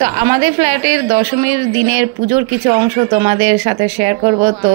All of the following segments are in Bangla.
তো আমাদের ফ্ল্যাটের দশমীর দিনের পুজোর কিছু অংশ তোমাদের সাথে শেয়ার করব। তো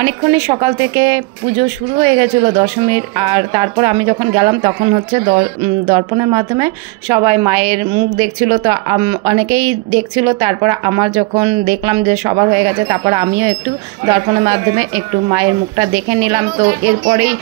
অনেকক্ষণই সকাল থেকে পুজো শুরু হয়ে গেছিলো দশমীর, আর তারপর আমি যখন গেলাম তখন হচ্ছে দর্পণের মাধ্যমে সবাই মায়ের মুখ দেখছিল। তো অনেকেই দেখছিল, তারপর আমার যখন দেখলাম যে সবার হয়ে গেছে, তারপর আমিও একটু দর্পণের মাধ্যমে একটু মায়ের মুখটা দেখে নিলাম। তো এরপরেই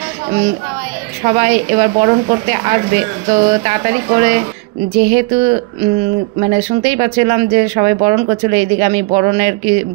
সবাই এবার বরণ করতে আসবে, তো তাড়াতাড়ি করে যেহেতু মানে শুনতেই পাচ্ছিলাম যে সবাই বরণ করছিল, এইদিকে আমি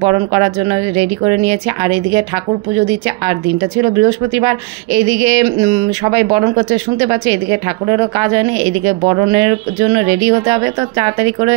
বরণ করার জন্য রেডি করে নিয়েছি, আর এইদিকে ঠাকুর পুজো দিচ্ছে, আর দিনটা ছিল বৃহস্পতিবার। এইদিকে সবাই বরণ করছে শুনতে পাচ্ছি, এদিকে ঠাকুরেরও কাজ হয়নি, এইদিকে বরণের জন্য রেডি হতে হবে। তো তাড়াতাড়ি করে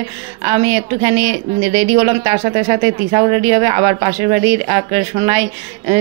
আমি একটুখানি রেডি হলাম, তার সাথে সাথে তিশাও রেডি হবে। আবার পাশের বাড়ির এক সোনাই,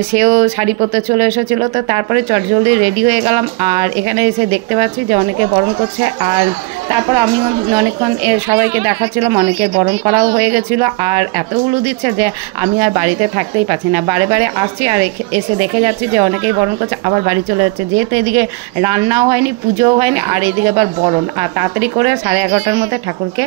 সেও শাড়ি পরতে চলে এসেছিলো। তো তারপরে চটজলদি রেডি হয়ে গেলাম, আর এখানে এসে দেখতে পাচ্ছি যে অনেকে বরণ করছে। আর তারপর আমিও অনেকক্ষণ সবাইকে দেখাচ্ছিলাম, অনেকের বরণ করাও হয়ে গেছিলো। আর এত উলু দিচ্ছে যে আমি আর বাড়িতে থাকতেই পারছি না, বারে বারে আসছি আর এসে দেখে যাচ্ছি যে অনেকেই বরণ করছে, আবার বাড়ি চলে যাচ্ছে। যেহেতু এদিকে রান্নাও হয়নি, পুজোও হয়নি, আর এদিকে আবার বরণ। আর তাড়াতাড়ি করে 11:30টার মধ্যে ঠাকুরকে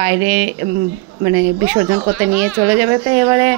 বাইরে মানে বিসর্জন করতে নিয়ে চলে যাবে। তো এবারে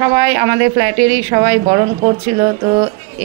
সবাই আমাদের ফ্ল্যাটেরই সবাই বরণ করছিল। তো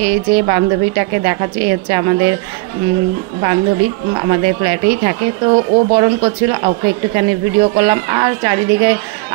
এই যে বান্ধবীটাকে দেখাচ্ছি, এই হচ্ছে আমাদের বান্ধবী, আমাদের ফ্ল্যাটেই থাকে। তো ও বরণ করছিল, ওকে একটুখানি ভিডিও করলাম। আর চারিদিকে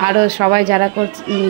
আরও সবাই যারা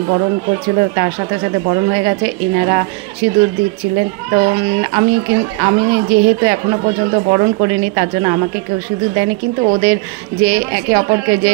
বরণ করছিল তার সাথে সাথে বরণ হয়ে গেছে, এনারা সিঁদুর দিচ্ছিলেন। তো আমি যেহেতু এখনও পর্যন্ত বরণ করিনি, তার জন্য আমাকে কেউ সিঁদুর দেয়নি, কিন্তু ওদের যে একে অপরকে যে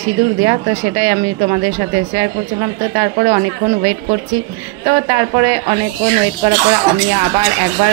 সিঁদুর দেওয়া, তো সেটাই আমি তোমাদের সাথে শেয়ার করছিলাম। তো তারপরে অনেকক্ষণ ওয়েট করছি। তো তারপরে অনেকক্ষণ ওয়েট করার পরে আমি আবার একবার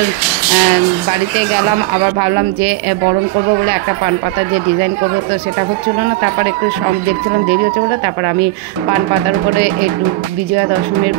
বাড়িতে গেলাম। আবার ভাবলাম যে বরণ করবো বলে একটা পান পাতা যে ডিজাইন করবো, তো সেটা হচ্ছিল না। তারপর একটু দেখছিলাম দেরি হচ্ছে বলে, তারপর আমি পান পাতার উপরে একটু বিজয়া দশমীর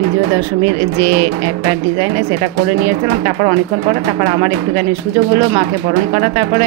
বিজয়া দশমীর যে একটা ডিজাইনে সেটা করে নিয়েছিলাম। তারপর অনেকক্ষণ পরে তারপর আমার একটুখানি সুযোগ হলো মাকে বরণ করা। তারপরে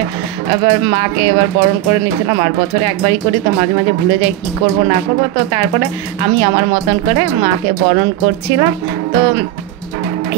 আবার মাকে এবার বরণ করে নিচ্ছিলাম। আর বছরে একবারই করি, তো মাঝে মাঝে ভুলে যাই কী করবো না করবো। তো তারপরে আমি আমার মতন করে মাকে বরণ করছিলাম। তো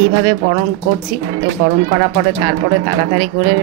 এইভাবে বরণ করছি। তো বরণ করার পরে তারপরে তাড়াতাড়ি করে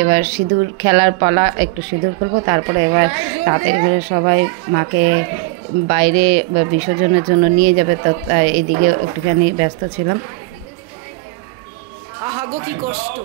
এবার সিঁদুর খেলার পালা, একটু সিঁদুর করবো। তারপরে এবার তাড়াতাড়ি করে সবাই মাকে বাইরে বিসর্জনের জন্য নিয়ে যাবে। তো এইদিকে একটুখানি ব্যস্ত ছিলাম। আহাগো কি কষ্ট।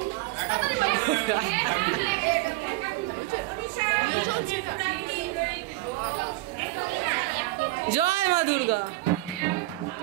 জয় মা দুর্গা।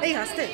এই হাসতে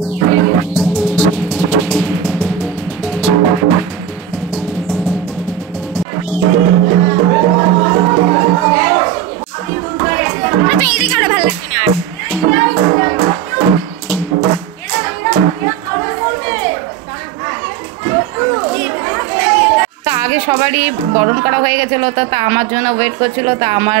আগে সবারই বরণ করা হয়ে গেছিলো, তো তা আমার জন্য ওয়েট করছিল। তা আমার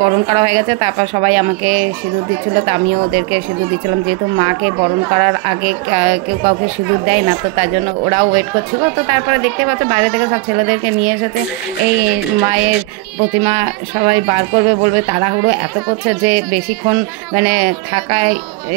বরণ করা হয়ে গেছে, তারপর সবাই আমাকে সিঁদুর দিচ্ছিলো। তো আমিও ওদেরকে সিঁদুর দিচ্ছিলাম, যেহেতু মাকে বরণ করার আগে কেউ কাউকে সিঁদুর দেয় না, তো তার জন্য ওরাও ওয়েট করছিল। তো তারপরে দেখতে পাচ্ছ বাইরে থেকে সব ছেলেদেরকে নিয়ে এসেছে, এই মায়ের প্রতিমা সবাই বার করবে বলবে, তাড়াহুড়ো এত করছে যে বেশিক্ষণ মানে থাকায়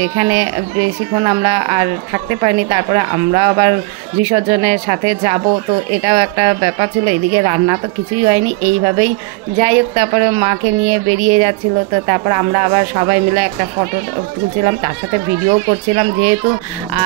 এখানে বেশিক্ষণ আমরা আর থাকতে পারিনি। তারপরে আমরা আবার বিসর্জনের সাথে যাব, তো এটাও একটা ব্যাপার ছিল। এদিকে রান্না তো কিছুই হয়নি, এইভাবেই যাই হোক তারপরে মাকে নিয়ে বেরিয়ে যাচ্ছিলো। তো তারপর আমরা আবার সবাই মিলে একটা ফটো তুলছিলাম, তার সাথে ভিডিও করছিলাম যেহেতু,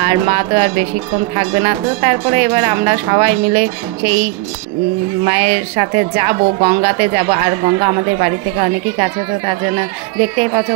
আর মা তো আর বেশিক্ষণ থাকবে না। তো তারপরে এবার আমরা সবাই মিলে সেই মায়ের সাথে যাব, গঙ্গাতে যাব। আর গঙ্গা আমাদের বাড়ি থেকে অনেকই কাছে, তো তার জন্য দেখতেই পাচ্ছ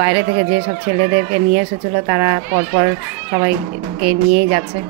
বাইরে থেকে যেসব ছেলেদেরকে নিয়ে এসেছিলো তারা পরপর সবাইকে নিয়েই যাচ্ছে।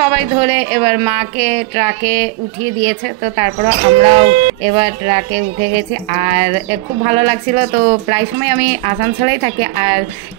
সবাই ধরে এবার মাকে ট্রাকে উঠিয়ে দিয়েছে। তো তারপরে আমরাও এবার ট্রাকে উঠে গেছি, আর খুব ভালো লাগছিল। তো প্রায় সময় আমি আসানসোলেই থাকি, আর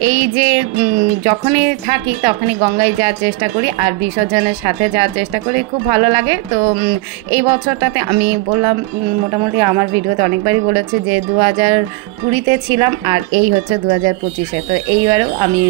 এই যে যখনই থাকি তখনই গঙ্গায় যাওয়ার চেষ্টা করি, আর বিসর্জনের সাথে যাওয়ার চেষ্টা করি, খুব ভালো লাগে। তো এই বছরটাতে আমি বললাম, মোটামুটি আমার ভিডিওতে অনেকবারই বলেছে যে 2020-তে ছিলাম, আর এই হচ্ছে 2025-এ। তো এইবারেও আমি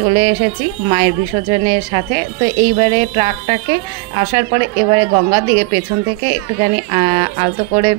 চলে এসেছি মায়ের বিসর্জনের সাথে। তো এইবারে ট্রাক ঘাটটাকে আসার পরে এবারে গঙ্গার দিকে পেছন থেকে একটুখানি আলতো করে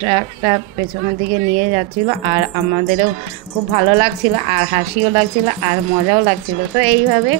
ট্রাকটা পেছনের দিকে নিয়ে যাচ্ছিল, আর আমাদেরও খুব ভালো লাগছিল আর হাসিও লাগছিল আর মজাও লাগছিল। তো এইভাবে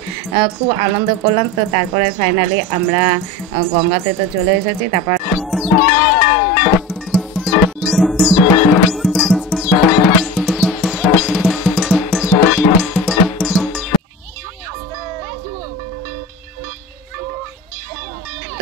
খুব আনন্দ করলাম। তো তারপরে ফাইনালি আমরা গঙ্গাতে তো চলে এসেছি। তারপর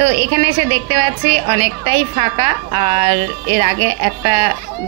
তো এখানে এসে দেখতে পাচ্ছি অনেকটাই ফাঁকা, আর এর আগে একটা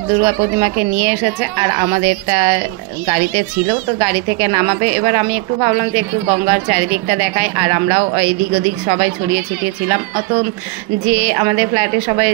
দুর্গা প্রতিমাকে নিয়ে এসেছে আর আমাদেরটা গাড়িতে ছিল, তো গাড়ি থেকে নামাবে। এবার আমি একটু ভাবলাম যে একটু গঙ্গার চারিদিকটা দেখাই, আর আমরাও এদিক ওদিক সবাই ছড়িয়ে ছিটিয়ে ছিলাম। অত যে আমাদের ফ্ল্যাটে সবাই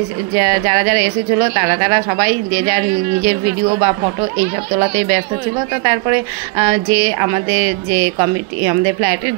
যারা যারা এসেছিলো তারা সবাই যে যার নিজের ভিডিও বা ফটো এইসব তোলাতেই ব্যস্ত ছিল। তো তারপরে যে আমাদের যে কমিটি, আমাদের ফ্ল্যাটের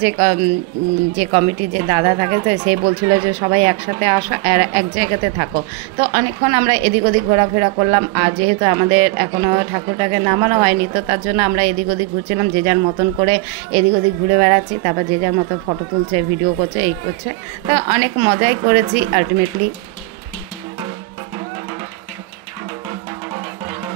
যে কমিটি যে দাদা থাকে, তো সে বলছিল যে সবাই একসাথে আসো আর এক জায়গাতে থাকো। তো অনেকক্ষণ আমরা এদিক ওদিক ঘোরাফেরা করলাম, আর যেহেতু আমাদের এখনও ঠাকুরটাকে নামানো হয়নি, তো তার জন্য আমরা এদিক ওদিক ঘুরছিলাম, যে যার মতন করে এদিক ওদিক ঘুরে বেড়াচ্ছি। তারপর যে যার মতো ফটো তুলছে, ভিডিও করছে, এই করছে। তো অনেক মজাই করেছি আলটিমেটলি।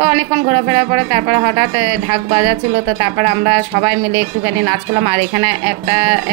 তো অনেকক্ষণ ঘোরাফেরার পরে তারপরে হঠাৎ ঢাক বাজাচ্ছিল, তো তারপর আমরা সবাই মিলে একটুখানি নাচ করলাম। আর এখানে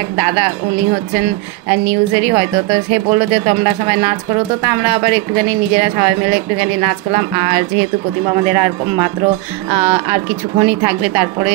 এক দাদা, উনি হচ্ছেন নিউজেরই হয়তো, তো সে বললো যে তোমরা সবাই নাচ করো। তো আমরা আবার একটুখানি নিজেরা সবাই মিলে একটুখানি নাচ করলাম। আর যেহেতু প্রতিমা আমাদের আর মাত্র আর কিছুক্ষণই থাকবে, তারপরে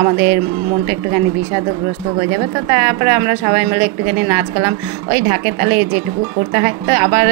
আমাদের মনটা একটুখানি বিষাদগ্রস্ত হয়ে যাবে, তো তারপরে আমরা সবাই মিলে একটুখানি নাচ করলাম ওই ঢাকের তালে যেটুকু করতে হয়। তো আবার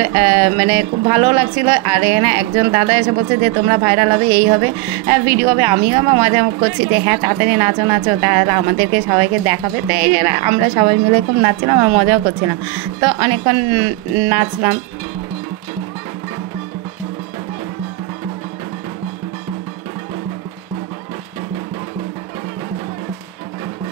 মানে খুব ভালো লাগছিল। আর এখানে একজন দাদা এসে বলছে যে তোমরা ভাইরাল হবে, এই হবে, ভিডিও হবে। আমিও আমার মজা করছি যে হ্যাঁ তাড়াতাড়ি নাচো নাচো, তাহলে আমাদেরকে সবাইকে দেখাবে। তো এই আমরা সবাই মিলে খুব নাচছিলাম আর মজাও করছিলাম। তো অনেকক্ষণ নাচলাম।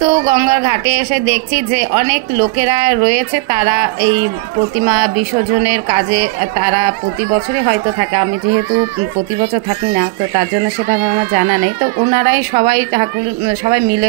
তো গঙ্গার ঘাটে এসে দেখছি যে অনেক লোকেরা রয়েছে, তারা এই প্রতিমা বিসর্জনের কাজে তারা প্রতি বছরই হয়তো থাকে। আমি যেহেতু প্রতি বছর থাকি না, তো তার জন্য সেটা আমার জানা নেই। তো ওনারাই সবাই মিলে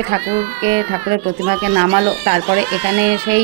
ঠাকুরের প্রতিমাকে নামালো। তারপরে এখানে এসেই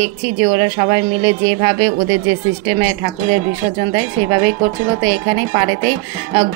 দেখছি যে ওরা সবাই মিলে যেভাবে ওদের যে সিস্টেমে ঠাকুরের বিসর্জন দেয় সেইভাবেই করছিল। তো এখানেই পাড়েতেই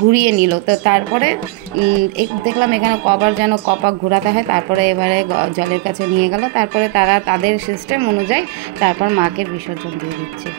ঘুরিয়ে নিল। তো তারপরে দেখলাম এখানে কবার যেন কপাক ঘোরাতে হয়, তারপরে এবারে জলের কাছে নিয়ে গেল। তারপরে তারা তাদের সিস্টেম অনুযায়ী তারপর মাকে বিসর্জন দিয়ে দিচ্ছে।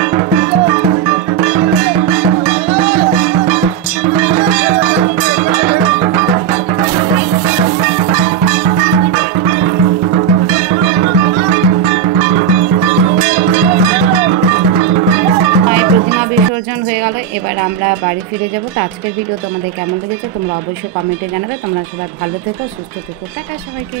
বিসর্জন হয়ে গেল, এবার আমরা বাড়ি ফিরে যাব। তো আজকের ভিডিও তোমাদের কেমন লেগেছে তোমরা অবশ্যই কমেন্টে জানাবে। তোমরা সবাই ভালো থেকো, সুস্থ থেকো, টাটা সবাইকে।